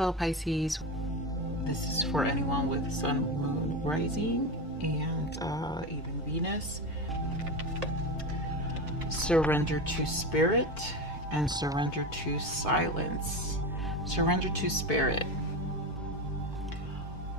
Hello Pisces, this is for anyone with Sun, Moon, Rising, and even Venus. Surrender to spirit and surrender to silence. Surrender to spirit.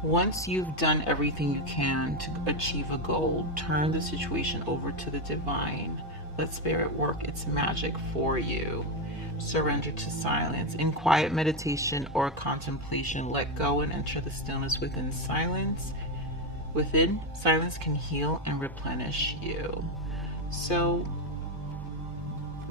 Once you've done everything you can to achieve a goal, turn the situation over to the divine. Let spirit work its magic for you. Surrender to silence. In quiet meditation or contemplation, let go and enter the stillness within silence. Within, silence can heal and replenish you. So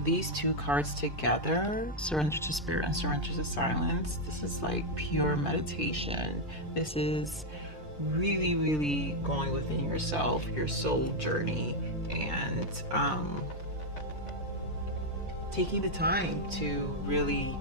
these two cards together, surrender to spirit and surrender to silence, this is like pure meditation. This is really, really going within yourself, your soul journey, and taking the time to really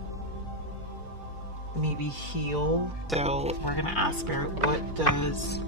maybe heal. So we're gonna ask spirit, what does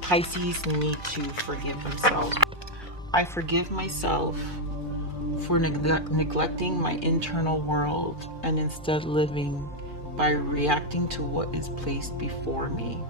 Pisces need to forgive themselves? I forgive myself for neglecting my internal world and instead living by reacting to what is placed before me.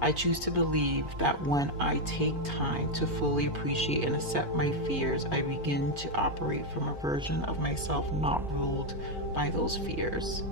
I choose to believe that when I take time to fully appreciate and accept my fears, I begin to operate from a version of myself not ruled by those fears.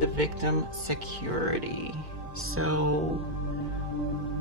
The victim security. So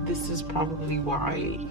this is probably why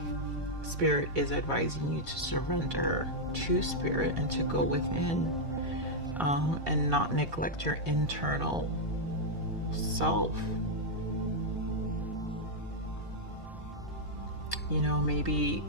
spirit is advising you to surrender to spirit and to go within and not neglect your internal self. You know, maybe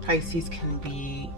Pisces can be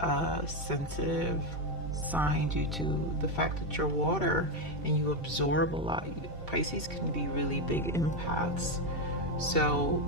a sensitive sign due to the fact that you're water and you absorb a lot. Pisces can be really big empaths. So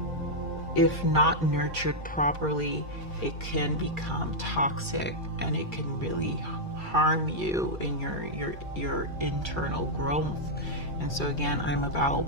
if not nurtured properly, it can become toxic and it can really harm you in your internal growth. And so again, I'm about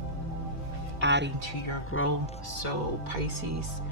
adding to your growth. So Pisces,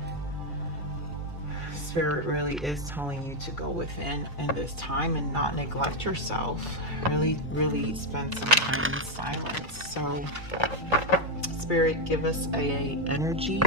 spirit really is telling you to go within in this time and not neglect yourself. Really spend some time in silence. So spirit, give us a energy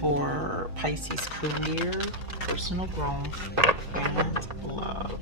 for Pisces career, personal growth, and love.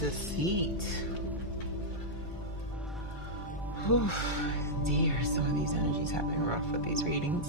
Defeat. Whew. Dear, some of these energies have been rough with these readings.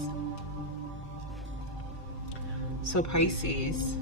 So Pisces,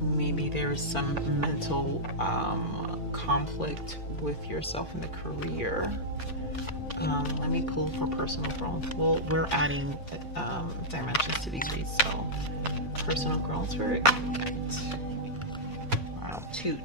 maybe there's some mental conflict with yourself in the career. Let me pull for personal growth. Well, we're adding dimensions to these reads, so personal growth, very good. Wow, two.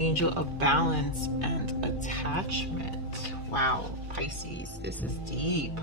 Angel of balance and attachment. Wow, Pisces, this is deep.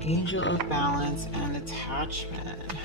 Angel of balance and attachment.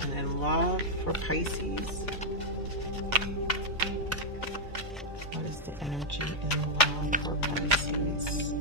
And then love for Pisces. What is the energy in love for Pisces?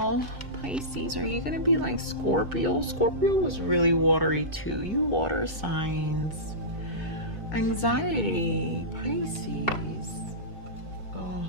Oh, Pisces, are you gonna be like Scorpio? Scorpio was really watery too. You water signs. Anxiety, Pisces. Oh,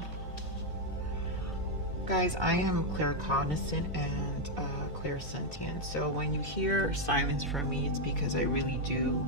guys, I am claircognizant and clairsentient. So when you hear silence from me, it's because I really do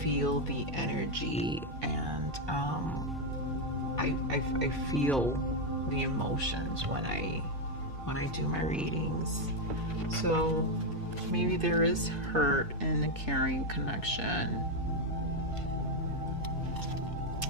feel the energy, and I feel the emotions when I do my readings. So maybe there is hurt in the caring connection.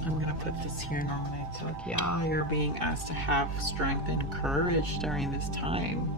I'm gonna put this here normally. So yeah, you're being asked to have strength and courage during this time.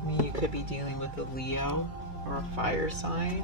I mean, you could be dealing with a Leo or a fire sign.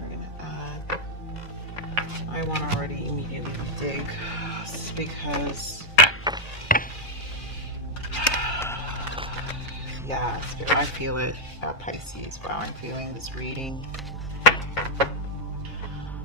We're gonna add, I want to already immediately dig because yeah, spirit, I feel it. Pisces, wow, I'm feeling this reading.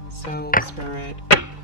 So spirit,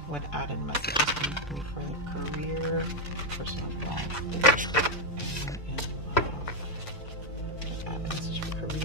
what added messages can you me for the career, personal growth, and love? Add message for career,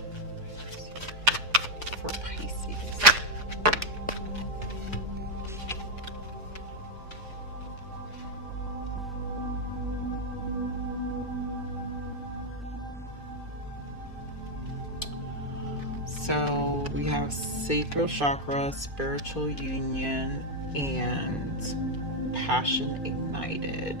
So we have sacral chakra, spiritual union, and passion ignited.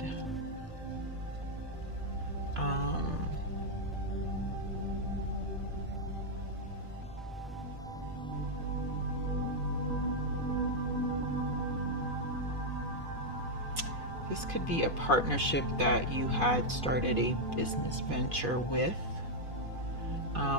This could be a partnership that you had started a business venture with.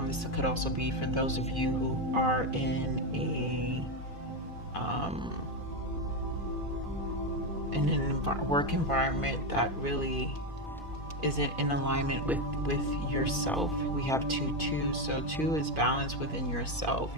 This could also be for those of you who are in an work environment that really isn't in alignment with yourself. We have 2-2, so 2 is balance within yourself.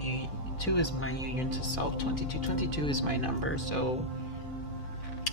2 is my union to self. 22 is my number, so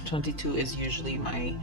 22 is usually my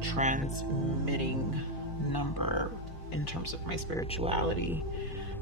transmitting number in terms of my spirituality.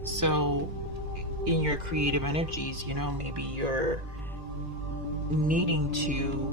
So in your creative energies, you know, maybe you're needing to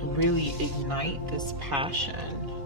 really ignite this passion.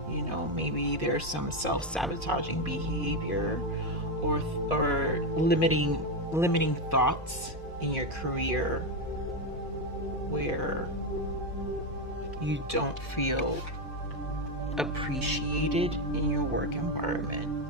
You know, maybe there's some self-sabotaging behavior or limiting thoughts in your career where you don't feel appreciated in your work environment.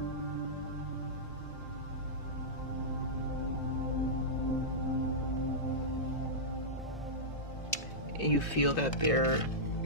You feel that there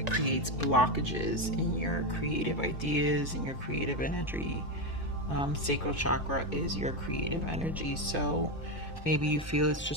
creates blockages in your creative ideas, in your creative energy. Sacral chakra is your creative energy, so maybe you feel it's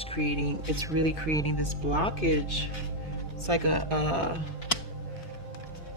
really creating this blockage. It's like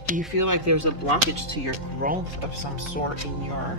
you feel like there's a blockage to your growth of some sort in your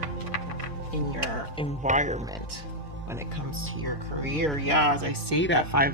environment when it comes to your career. Yeah, as I say that, five,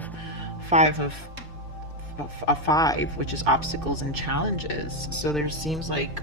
which is obstacles and challenges. So there seems like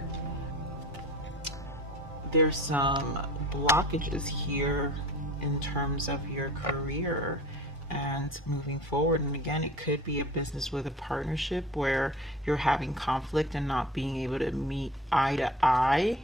there's some blockages here in terms of your career and moving forward. And again, it could be a business with a partnership where you're having conflict and not being able to meet eye to eye.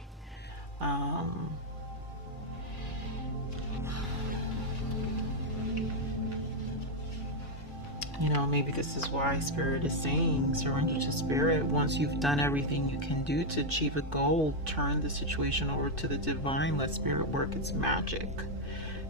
You know, maybe this is why Spirit is saying surrender to Spirit. Once you've done everything you can do to achieve a goal, turn the situation over to the divine. Let Spirit work its magic.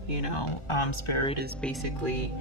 You know, Spirit is basically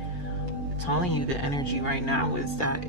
telling you the energy right now is that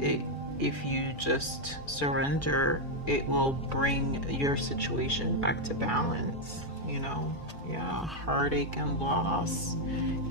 if you just surrender, it will bring your situation back to balance. You know, yeah, heartache and loss.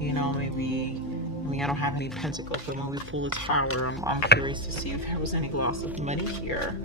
You know, maybe. I mean, I don't have any pentacles, but when we pull this power, I'm curious to see if there was any loss of money here.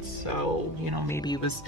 So, you know, maybe it was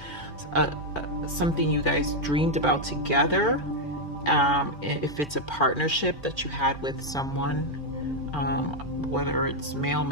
something you guys dreamed about together. If it's a partnership that you had with someone, whether it's male,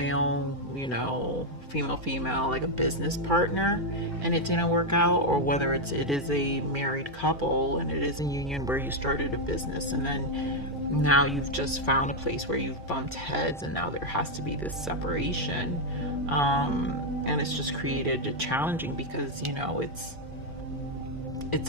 you know, female, like a business partner, and it didn't work out, or whether it is a married couple and it is a union where you started a business and then now you've just found a place where you've bumped heads and now there has to be this separation, and it's just created a challenging because, you know, it's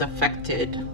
affected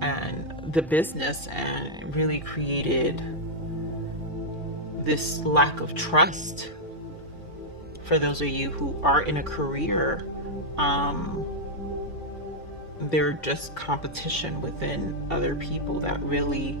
and the business, and really created this lack of trust for those of you who are in a career. They're just competition within other people that really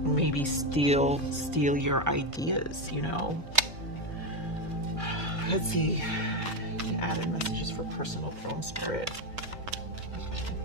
maybe steal your ideas, you know. Let's see. Added messages for personal growth, Spirit.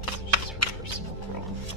Messages for personal growth.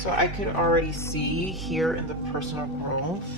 So I could already see here in the personal growth,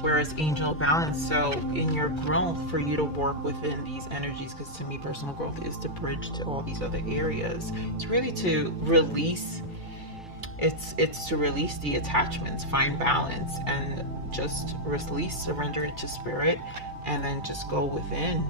whereas angel balance. So in your growth, for you to work within these energies, because to me personal growth is to bridge to all these other areas. It's really to release, it's to release the attachments, find balance, and just release, surrender it to Spirit, and then just go within.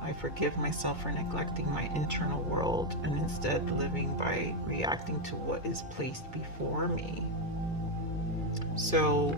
I forgive myself for neglecting my internal world and instead living by reacting to what is placed before me. So,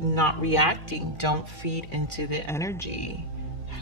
not reacting, don't feed into the energy.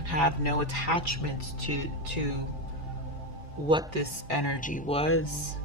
Have no attachments to what this energy was,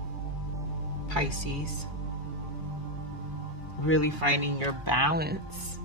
Pisces. Really finding your balance.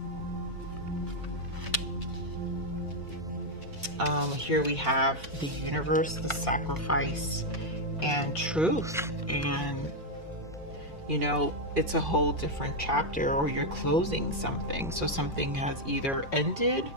Here we have the universe, the sacrifice, and truth. And, you know, it's a whole different chapter, or you're closing something. So something has either ended,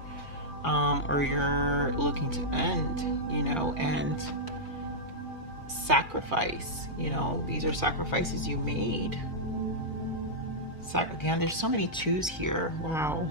or you're looking to end, you know, and sacrifice, you know, these are sacrifices you made. So again, there's so many twos here. Wow.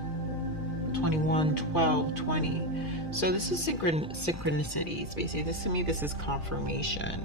21, 12, 20. So this is synchronicities. Basically, this to me, this is confirmation.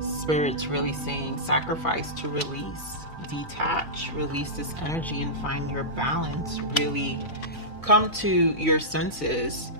Spirit's really saying sacrifice to release, detach, release this energy and find your balance. Really come to your senses,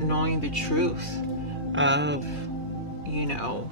knowing the truth of, you know,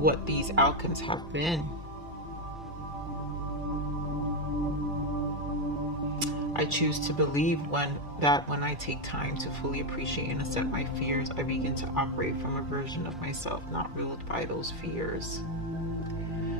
what these outcomes have been. I choose to believe when I take time to fully appreciate and accept my fears, I begin to operate from a version of myself not ruled by those fears.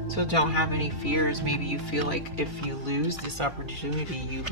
So don't have any fears. Maybe you feel like if you lose this opportunity, you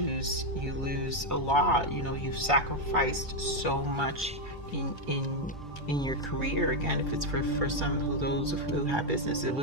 lose a lot. You know, you've sacrificed so much in your career. Again, if it's for some of those who have business, there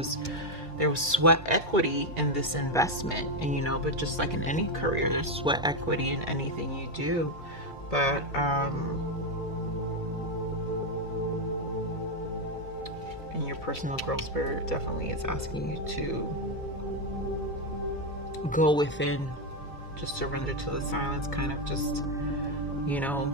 was sweat equity in this investment. And you know, but just like in any career, there's sweat equity in anything you do. But in your personal growth, Spirit definitely is asking you to go within, just surrender to the silence, kind of just, you know,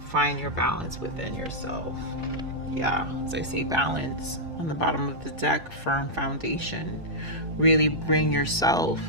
find your balance within yourself. Yeah, as I say, balance on the bottom of the deck, firm foundation. Really bring yourself,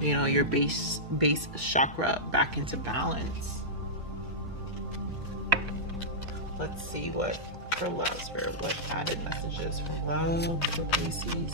you know, your base chakra back into balance. Let's see what for love, Spirit, what added messages for love for Pisces.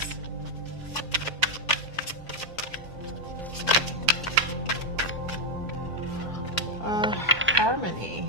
Harmony.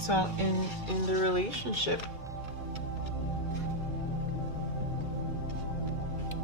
So in the relationship,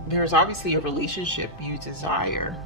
there's obviously a relationship you desire.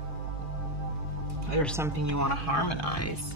There's something you want to harmonize.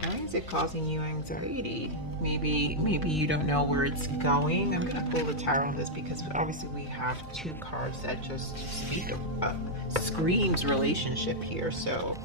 Why is it causing you anxiety? Maybe you don't know where it's going. I'm going to pull the tarot on this because obviously we have two cards that just speak of screams relationship here. So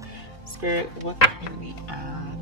Spirit, what can we add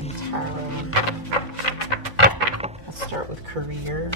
in tarot? Let's start with career.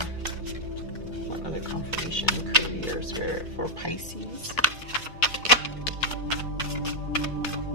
What other confirmation in career, Spirit, for Pisces?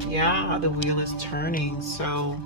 Yeah, the wheel is turning. So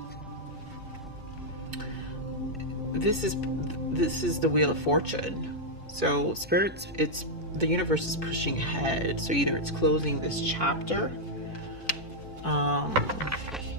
this is the Wheel of Fortune. So Spirit, it's the universe is pushing ahead. So either it's closing this chapter.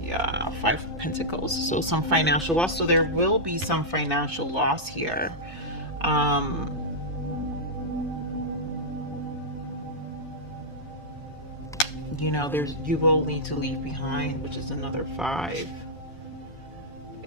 Yeah, 5 of Pentacles. So some financial loss. So there will be some financial loss here. You know, you will need to leave behind, which is another 5.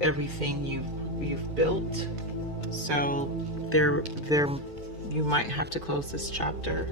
Everything you've built. So there you might have to close this chapter.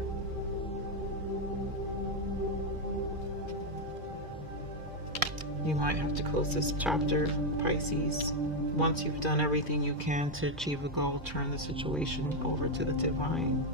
You might have to close this chapter, Pisces. Once you've done everything you can to achieve a goal, turn the situation over to the divine.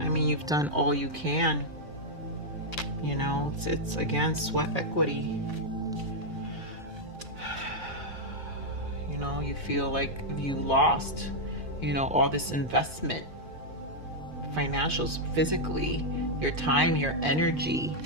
I mean, you've done all you can. You know, it's again, sweat equity. you feel like you lost, you know, all this investment, financials, physically, your time, your energy.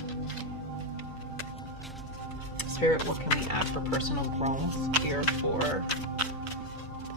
Spirit, what can we add for personal growth here for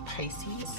Pisces?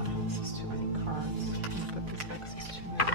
Oh, this is too many cards. But this X is too many.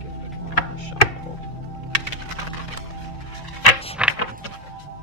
Give it one more shuffle.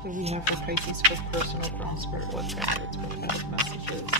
What do we have for Pisces for personal growth? Spirit, what's that? It's prophetic messages.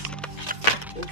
Ooh.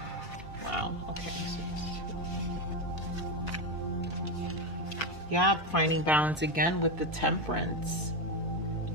Wow. Okay. Yeah, finding balance again with the Temperance,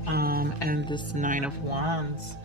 and this Nine of Wands.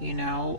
You know,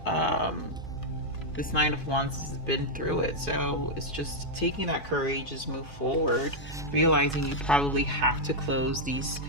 this Nine of Wands has been through it, so it's just taking that courageous move forward, realizing you probably have to close these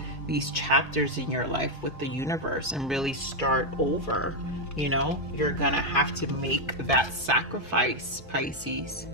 chapters in your life with the universe and really start over. You know, you're gonna have to make that sacrifice, Pisces.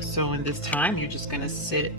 So in this time, you're just gonna sit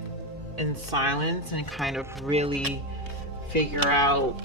in silence and kind of really figure out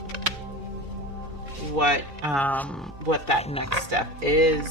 what that next step is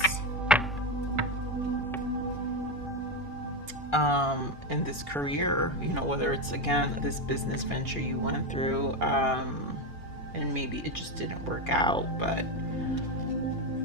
in this career. You know, whether it's again this business venture you went through, and maybe it just didn't work out, but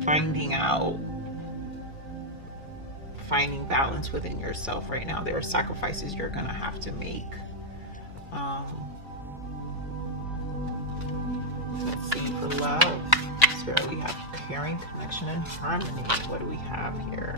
finding balance within yourself right now. There are sacrifices you're gonna have to make. Let's see, for love, Spirit, we have caring, connection, and harmony. What do we have here?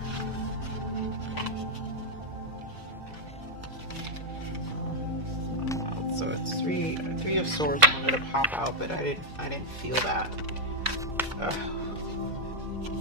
So it's three of swords wanted to pop out, but I didn't feel that.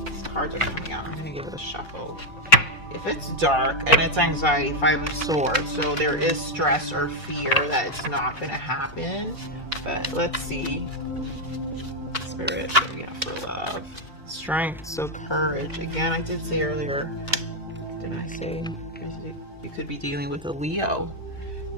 These cards are coming out. I'm gonna give it a shuffle. If it's dark and it's anxiety, Five of Swords, so there is stress or fear that it's not going to happen. But let's see. Spirit, what do we have for love? Strength, so courage. Again, I did say earlier, did I say you could be dealing with a Leo?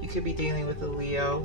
You could be dealing with a Leo.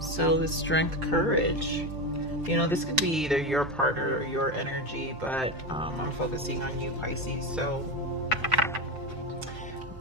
So the strength, courage. You know, this could be either your partner or your energy, but I'm focusing on you, Pisces. So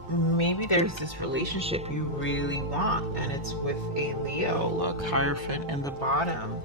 maybe there's this relationship you really want, and it's with a Leo. Look, Hierophant in the bottom.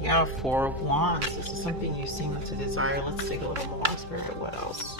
Yeah, Four of Wands. This is something you seem to desire. Let's take a little more, Spirit. What else?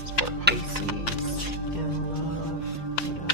It's for Pisces in love. What else?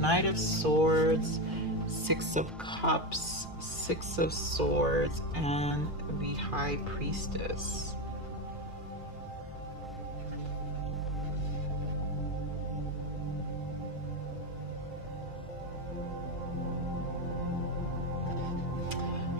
Knight of Swords, Six of Cups, Six of Swords, and the High Priestess.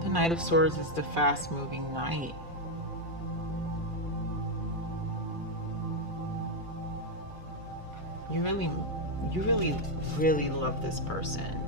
The Knight of Swords is the fast-moving knight. You really love this person.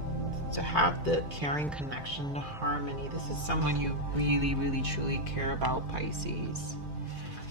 To have the caring, connection, the harmony. This is someone you really truly care about, Pisces.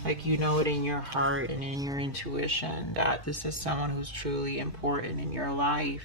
Like, you know it in your heart and in your intuition that this is someone who's truly important in your life.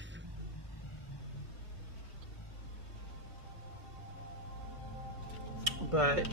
But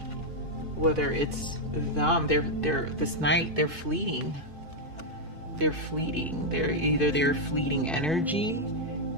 whether it's them, this night they're fleeting. They're fleeting. They're fleeting energy,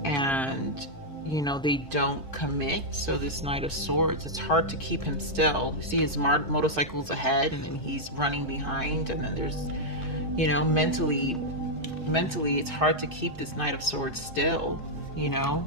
and you know, they don't commit. So this Knight of Swords, it's hard to keep him still. You see his motorcycle's ahead and then he's running behind, and then there's, you know, mentally it's hard to keep this Knight of Swords still, you know.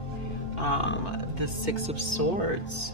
The Six of Swords,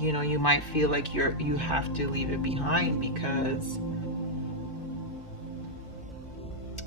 you know, you might feel like you have to leave it behind because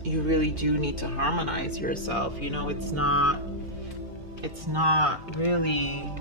you really do need to harmonize yourself. You know, it's not really,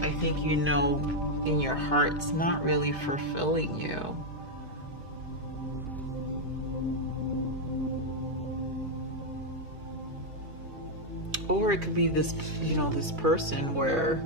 I think, you know, in your heart, it's not really fulfilling you. Or it could be this, you know, this person where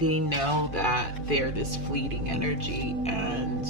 they know that they're this fleeting energy, and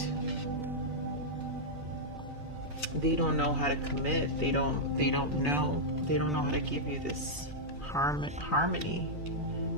they don't know how to commit. They don't know how to give you this harmony.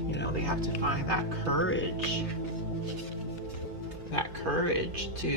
You know, they have to find that courage to,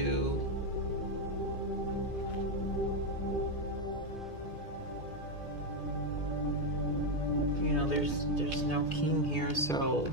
you know, there's no king here, so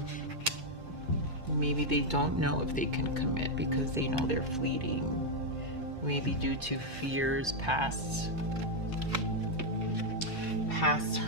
maybe they don't know if they can commit because they know they're fleeting. Maybe due to fears, past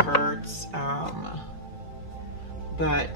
hurts, but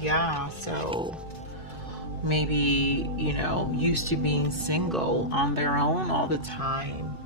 yeah, so maybe, you know, used to being single on their own all the time,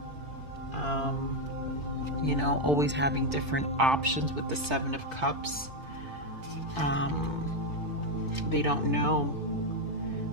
you know, always having different options with the Seven of Cups. They don't know,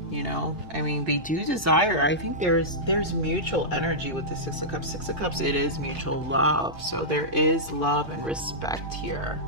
you know, I mean, they do desire. I think there's mutual energy with the Six of Cups. Six of Cups, it is mutual love, so there is love and respect here.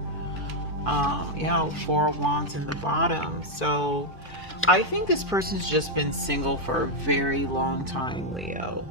You know, Four of Wands in the bottom. So I think this person's just been single for a very long time, Leo.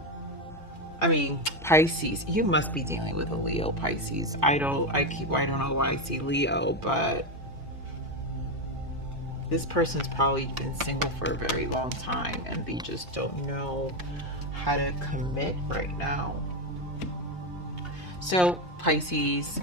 I mean, Pisces, you must be dealing with a Leo, Pisces. I don't know why I see Leo, but this person's probably been single for a very long time, and they just don't know how to commit right now. So Pisces,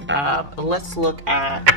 let's look at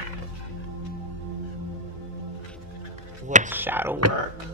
what shadow work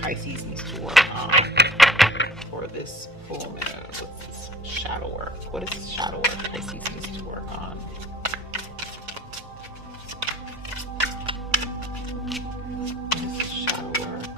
Pisces needs to work on for this full moon. What's this shadow work? What is this shadow work Pisces needs to work on? What is this shadow work?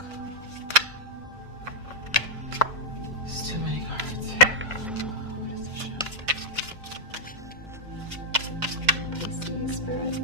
There's too many cards. What is this shadow work? Pisces, Spirit.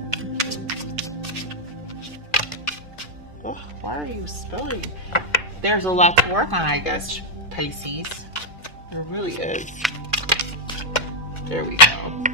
Oh, why are you spelling? There's a lot to work on, I guess, Pisces. There really is. There we go.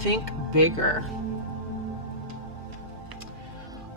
Think bigger.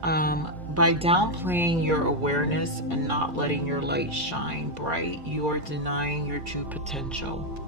By downplaying your awareness and not letting your light shine bright, you are denying your true potential.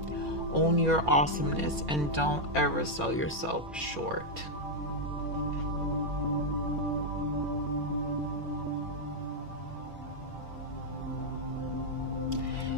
Own your awesomeness and don't ever sell yourself short.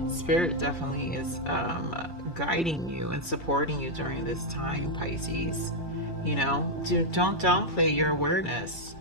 Spirit definitely is guiding you and supporting you during this time, Pisces. You know, don't downplay your awareness.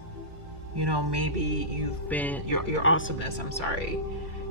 You know, maybe you've been your awesomeness, I'm sorry.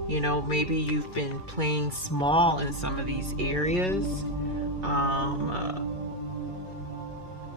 You know, maybe you've been playing small in some of these areas,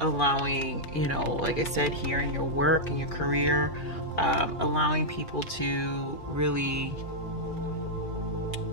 allowing, you know, like I said, here in your work and your career, allowing people to really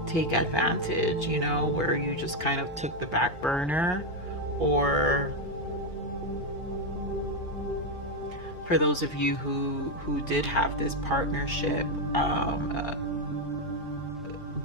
take advantage, you know, where you just kind of take the back burner. Or for those of you who did have this partnership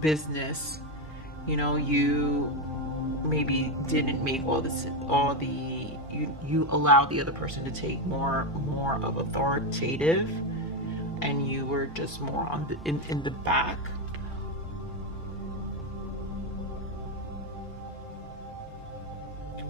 business, you know, you maybe didn't make you allowed the other person to take more of authoritative, and you were just more on in the back.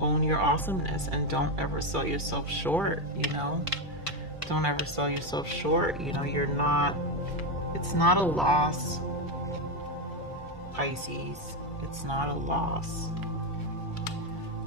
Own your awesomeness and don't ever sell yourself short, you know. Don't ever sell yourself short. You know, it's not a loss, Pisces. It's not a loss.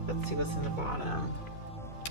Let's see what's in the bottom.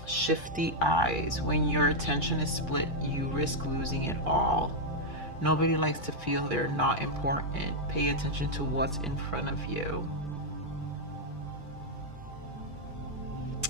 Shifty eyes. When your attention is split, you risk losing it all. Nobody likes to feel they're not important. Pay attention to what's in front of you.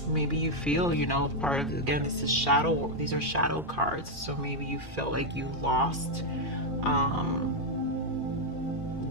Maybe you feel, you know, part of, again, this is shadow, these are shadow cards, so maybe you felt like you lost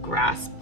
grasp.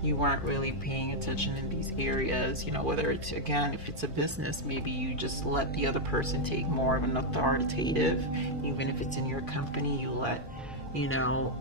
You weren't really paying attention in these areas, you know, whether it's, again, if it's a business, maybe you just let the other person take more of an authoritative. Even if it's in your company, you let, you know,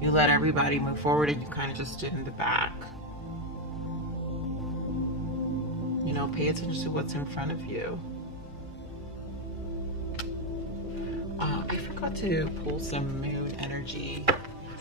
You let everybody move forward and you kind of just stood in the back. You know, pay attention to what's in front of you. I forgot to pull some moon energy.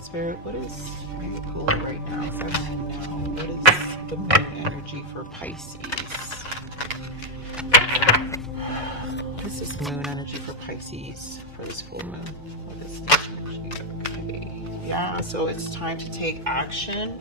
Spirit, what is, maybe pull it right now so I don't know. What is the moon energy for Pisces? This is moon energy for Pisces for this full moon. What is this energy? Okay. Yeah, so it's time to take action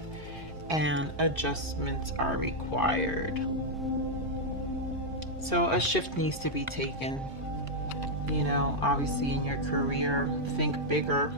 and adjustments are required. So a shift needs to be taken. You know, obviously in your career, think bigger.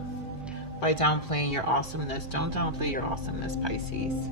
By downplaying your awesomeness, don't downplay your awesomeness, Pisces.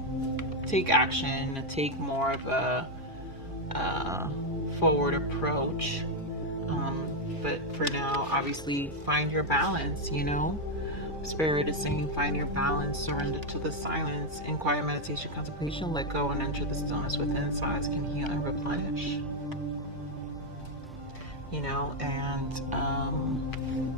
Take action, take more of a forward approach. But for now, obviously, find your balance, you know. Spirit is saying find your balance, surrender to the silence. In quiet meditation, contemplation, let go and enter the stillness within. Silence can heal and replenish. You know, and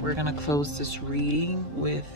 we're going to close this reading with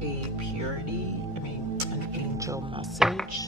an angel message.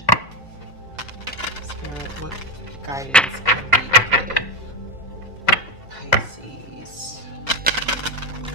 Spirit, what guidance can we give Pisces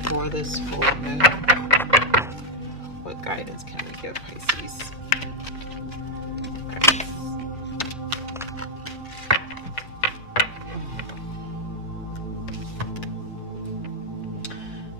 for this full moon? What guidance can we give Pisces? Okay.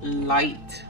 Light.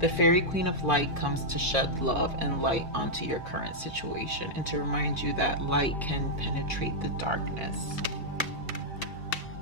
The fairy queen of light comes to shed love and light onto your current situation and to remind you that light can penetrate the darkness.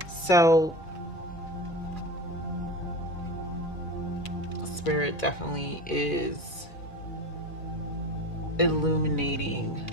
So Spirit definitely is illuminating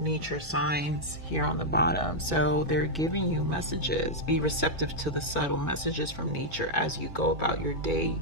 nature signs here on the bottom. So they're giving you messages. Be receptive to the subtle messages from nature as you go about your day.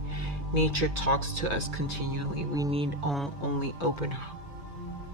Nature talks to us continually. We need only open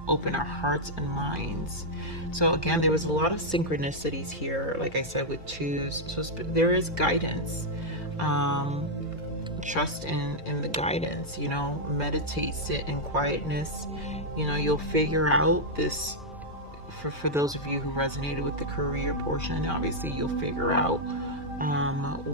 our hearts and minds. So again, there was a lot of synchronicities here, like I said, with twos. So there is guidance. Trust in the guidance, you know. Meditate, sit in quietness. You know, you'll figure out this. For those of you who resonated with the career portion, obviously you'll figure out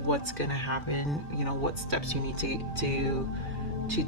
what's going to happen, you know, what steps you need to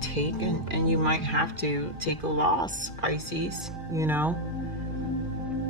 take, and you might have to take a loss, Pisces. You know,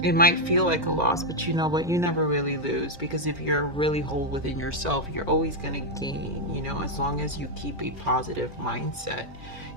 it might feel like a loss, but you know what, you never really lose, because if you're really whole within yourself, you're always going to gain, you know, as long as you keep a positive mindset.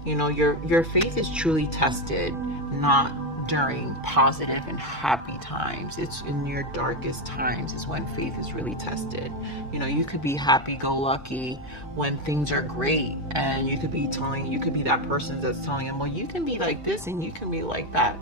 You know, your faith is truly tested, not during positive and happy times. It's in your darkest times is when faith is really tested. You know, you could be happy-go-lucky when things are great, and you could be that person that's telling them, well, you can be like this and you can be like that.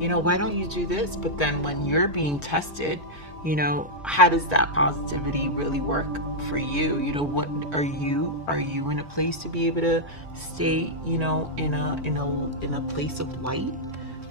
You know, why don't you do this? But then when you're being tested, you know, how does that positivity really work for you? You know, what are you in a place to be able to stay, you know, in a place of light?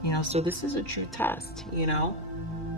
You know, so this is a true test. You know,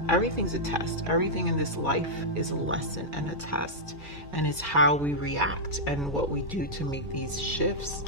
everything's a test. Everything in this life is a lesson and a test, and it's how we react and what we do to make these shifts.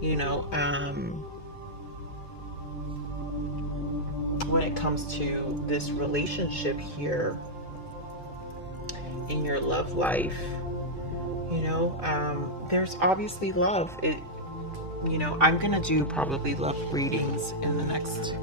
You know, when it comes to this relationship here in your love life, you know, there's obviously love. You know, I'm gonna do probably love readings in the next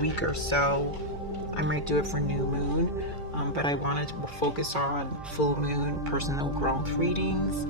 week or so. I might do it for new moon, but I wanted to focus on full moon personal growth readings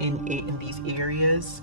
in these areas,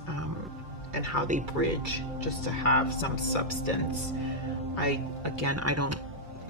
and how they bridge, just to have some substance. I don't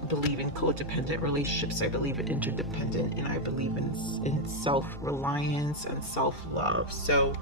believe in codependent relationships. I believe in interdependent, and I believe in self-reliance and self-love. So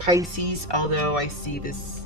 Pisces, although I see this,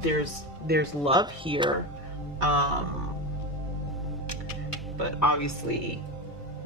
there's love here, but obviously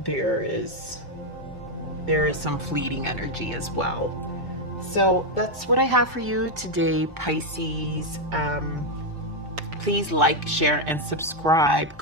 there is some fleeting energy as well. So that's what I have for you today, Pisces. Please like, share, and subscribe.